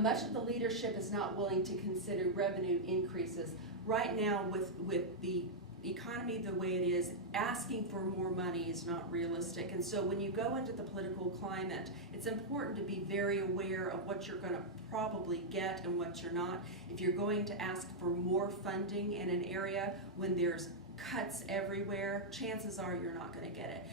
Much of the leadership is not willing to consider revenue increases. Right now, with the economy the way it is, asking for more money is not realistic. And so when you go into the political climate, it's important to be very aware of what you're going to probably get and what you're not. If you're going to ask for more funding in an area when there's cuts everywhere, chances are you're not going to get it.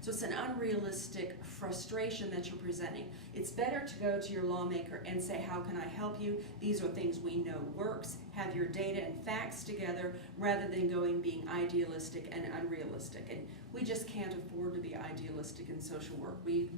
So it's an unrealistic frustration that you're presenting. It's better to go to your lawmaker and say, how can I help you? These are things we know works. Have your data and facts together rather than being idealistic and unrealistic. And we just can't afford to be idealistic in social work. We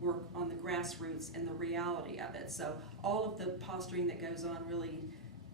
work on the grassroots and the reality of it. So all of the posturing that goes on really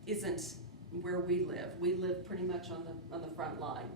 isn't where we live. We live pretty much on the front line.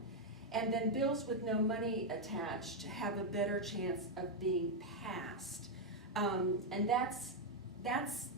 And then bills with no money attached have a better chance of being passed. And that's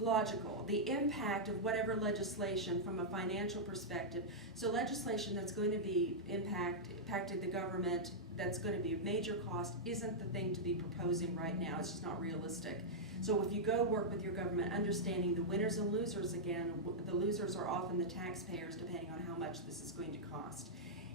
logical. The impact of whatever legislation from a financial perspective, so legislation that's going to be impacted the government, that's going to be a major cost, isn't the thing to be proposing right now. It's just not realistic. So if you go work with your government, understanding the winners and losers again, the losers are often the taxpayers depending on how much this is going to cost.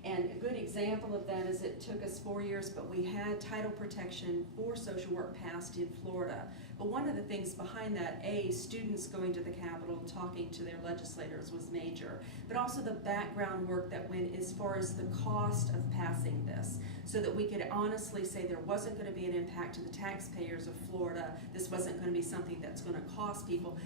And a good example of that is it took us 4 years, but we had title protection for social work passed in Florida. But one of the things behind that, students going to the Capitol and talking to their legislators was major, but also the background work that went as far as the cost of passing this, so that we could honestly say there wasn't going to be an impact to the taxpayers of Florida, this wasn't going to be something that's going to cost people,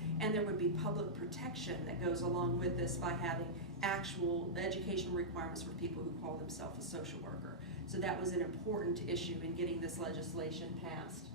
and there would be public protection that goes along with this by having actual educational requirements for people who call themselves a social worker. So that was an important issue in getting this legislation passed.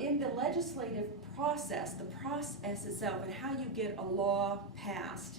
In the legislative process, the process itself and how you get a law passed,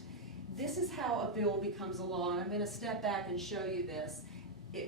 this is how a bill becomes a law. And I'm going to step back and show you this.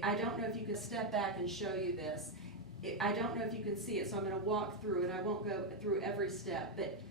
I don't know if you can step back and show you this. I don't know if you can see it, so I'm going to walk through it. I won't go through every step, but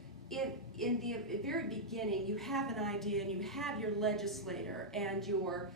in the very beginning, you have an idea and you have your legislator and your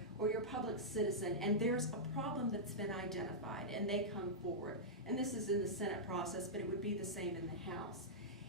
public citizen, and there's a problem that's been identified, and they come forward. And this is in the Senate process, but it would be the same in the House.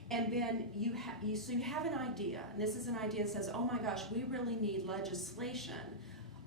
And then you have an idea, and this is an idea that says, oh my gosh, we really need legislation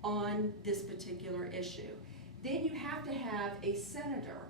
on this particular issue. Then you have to have a senator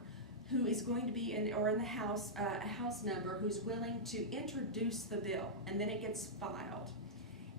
who is going to be in the House, a House member who's willing to introduce the bill, and then it gets filed.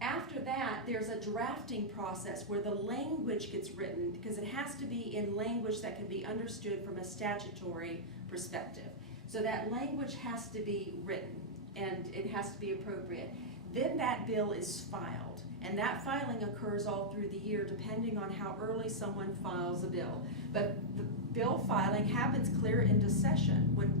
After that, there's a drafting process where the language gets written, because it has to be in language that can be understood from a statutory perspective. So that language has to be written, and it has to be appropriate. Then that bill is filed, and that filing occurs all through the year depending on how early someone files a bill. But the bill filing happens clear into session when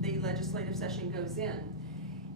the legislative session goes in.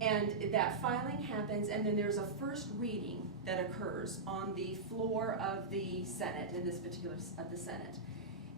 And that filing happens, and then there's a first reading that occurs on the floor of the Senate, in this particular of the Senate.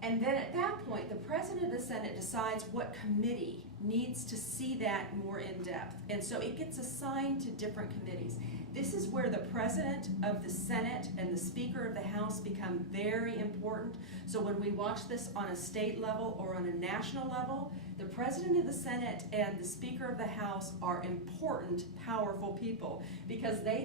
And then at that point, the President of the Senate decides what committee needs to see that more in depth. And so it gets assigned to different committees. This is where the President of the Senate and the Speaker of the House become very important. So when we watch this on a state level or on a national level, the President of the Senate and the Speaker of the House are important, powerful people, because they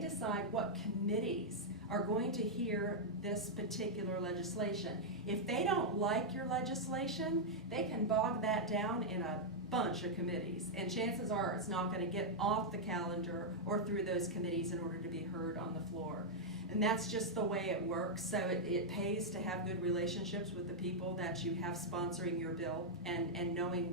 decide what committees are going to hear this particular legislation. If they don't like your legislation, they can bog that down in a bunch of committees, and chances are it's not going to get off the calendar or through those committees in order to be heard on the floor. And that's just the way it works. So it pays to have good relationships with the people that you have sponsoring your bill, and knowing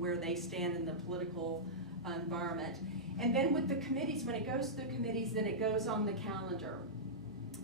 where they stand in the political environment. And then with the committees, when it goes through committees, then it goes on the calendar.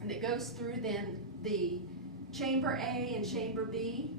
And it goes through then the Chamber A and Chamber B,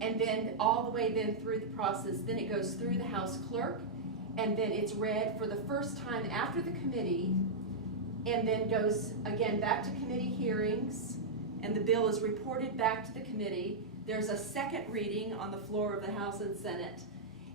and then all the way then through the process. Then it goes through the House Clerk, and then it's read for the first time after the committee, and then goes again back to committee hearings, and the bill is reported back to the committee. There's a second reading on the floor of the House and Senate,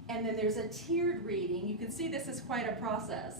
and then there's a tiered reading. You can see this is quite a process.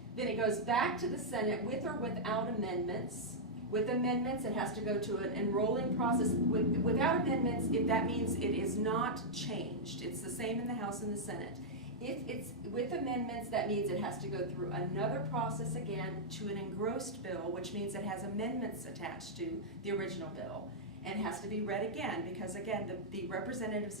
Then it goes back to the Senate with or without amendments. With amendments, it has to go to an enrolling process. Without amendments, that means it is not changed. It's the same in the House and the Senate. If it's with amendments, that means it has to go through another process again to an engrossed bill, which means it has amendments attached to the original bill, and has to be read again, because again, the representatives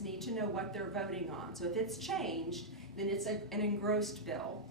need to know what they're voting on. So if it's changed, then it's an engrossed bill.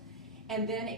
And then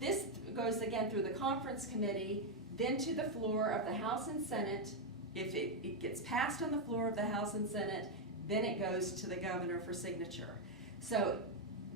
this goes again through the conference committee, then to the floor of the House and Senate. If it gets passed on the floor of the House and Senate, then it goes to the governor for signature. So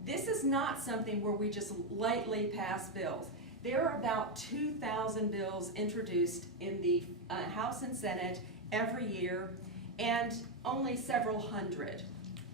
this is not something where we just lightly pass bills. There are about 2,000 bills introduced in the House and Senate every year, and only several hundred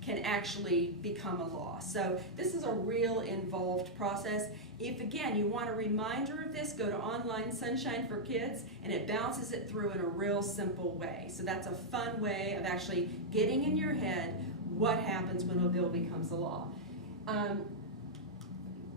can actually become a law. So this is a real involved process. If again you want a reminder of this, go to Online Sunshine for Kids, and it bounces it through in a real simple way. So that's a fun way of actually getting in your head what happens when a bill becomes a law.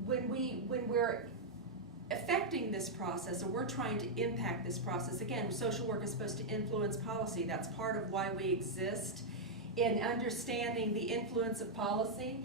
When we're affecting this process, or we're trying to impact this process, again, social work is supposed to influence policy. That's part of why we exist. In understanding the influence of policy,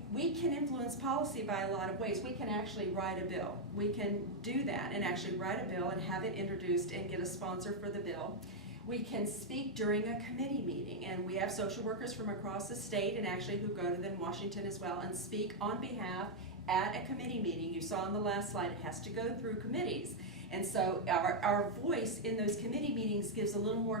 we can influence policy by a lot of ways. We can actually write a bill. We can do that and actually write a bill and have it introduced and get a sponsor for the bill. We can speak during a committee meeting, and we have social workers from across the state, and actually who go to then Washington as well, and speak on behalf at a committee meeting. You saw on the last slide, it has to go through committees. And so our voice in those committee meetings gives a little more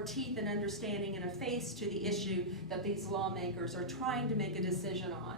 teeth and understanding and a face to the issue that these lawmakers are trying to make a decision on.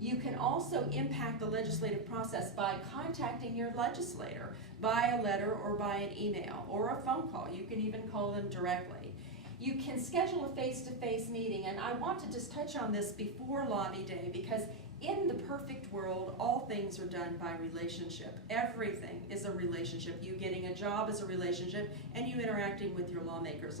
You can also impact the legislative process by contacting your legislator by a letter or by an email or a phone call. You can even call them directly. You can schedule a face-to-face meeting, and I want to just touch on this before Lobby Day, because in the perfect world, all things are done by relationship. Everything is a relationship. You getting a job is a relationship, and you interacting with your lawmakers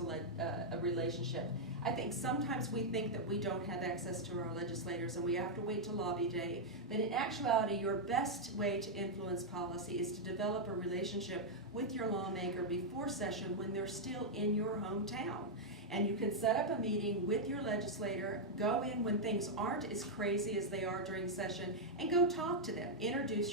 a relationship. I think sometimes we think that we don't have access to our legislators and we have to wait till Lobby Day, but in actuality, your best way to influence policy is to develop a relationship with your lawmaker before session when they're still in your hometown. And you can set up a meeting with your legislator, go in when things aren't as crazy as they are during session, and go talk to them. Introduce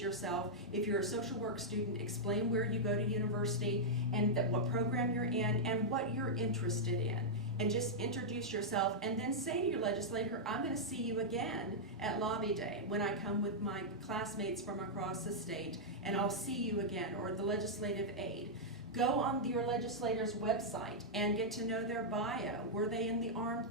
yourself. If you're a social work student, explain where you go to university and what program you're in and what you're interested in. And just introduce yourself, and then say to your legislator, I'm going to see you again at Lobby Day when I come with my classmates from across the state, and I'll see you again, or the legislative aide. Go on your legislator's website and get to know their bio. Were they in the armed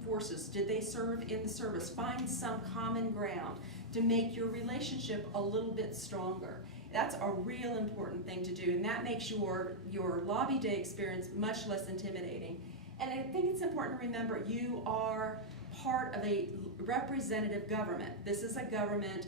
forces? Did they serve in the service? Find some common ground to make your relationship a little bit stronger. That's a real important thing to do, and that makes your Lobby Day experience much less intimidating. And I think it's important to remember you are part of a representative government. This is a government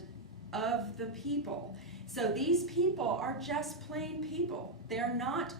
of the people. So these people are just plain people. They're not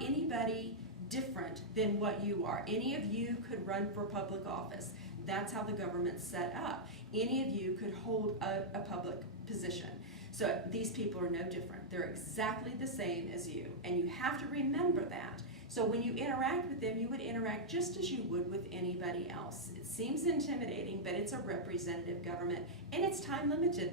anybody different than what you are. Any of you could run for public office. That's how the government's set up. Any of you could hold a public position. So these people are no different. They're exactly the same as you, and you have to remember that. So when you interact with them, you would interact just as you would with anybody else. It seems intimidating, but it's a representative government, and it's time limited.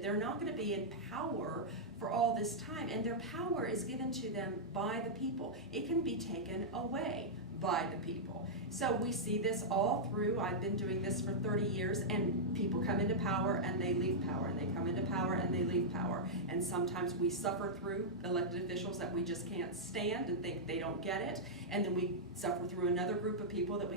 They're not going to be in power for all this time, and their power is given to them by the people. It can be taken away by the people. So we see this all through. I've been doing this for 30 years, and people come into power and they leave power, and they come into power and they leave power. And sometimes we suffer through elected officials that we just can't stand and think they don't get it. And then we suffer through another group of people that we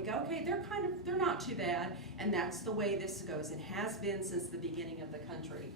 go, okay, they're not too bad. And that's the way this goes. It has been since the beginning of the country.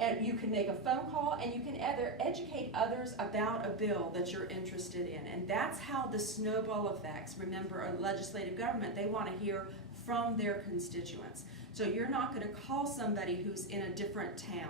And you can make a phone call, and you can either educate others about a bill that you're interested in. And that's how the snowball effects. Remember, a legislative government, they want to hear from their constituents. So you're not going to call somebody who's in a different town,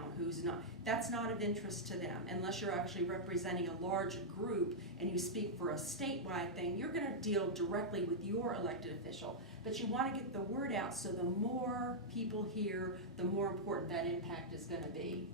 that's not of interest to them, unless you're actually representing a large group and you speak for a statewide thing. You're going to deal directly with your elected official. But you want to get the word out, so the more people hear, the more important that impact is going to be.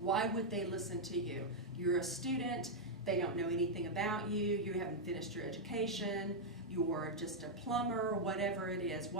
Why would they listen to you? You're a student, they don't know anything about you, you haven't finished your education, you're just a plumber, whatever it is.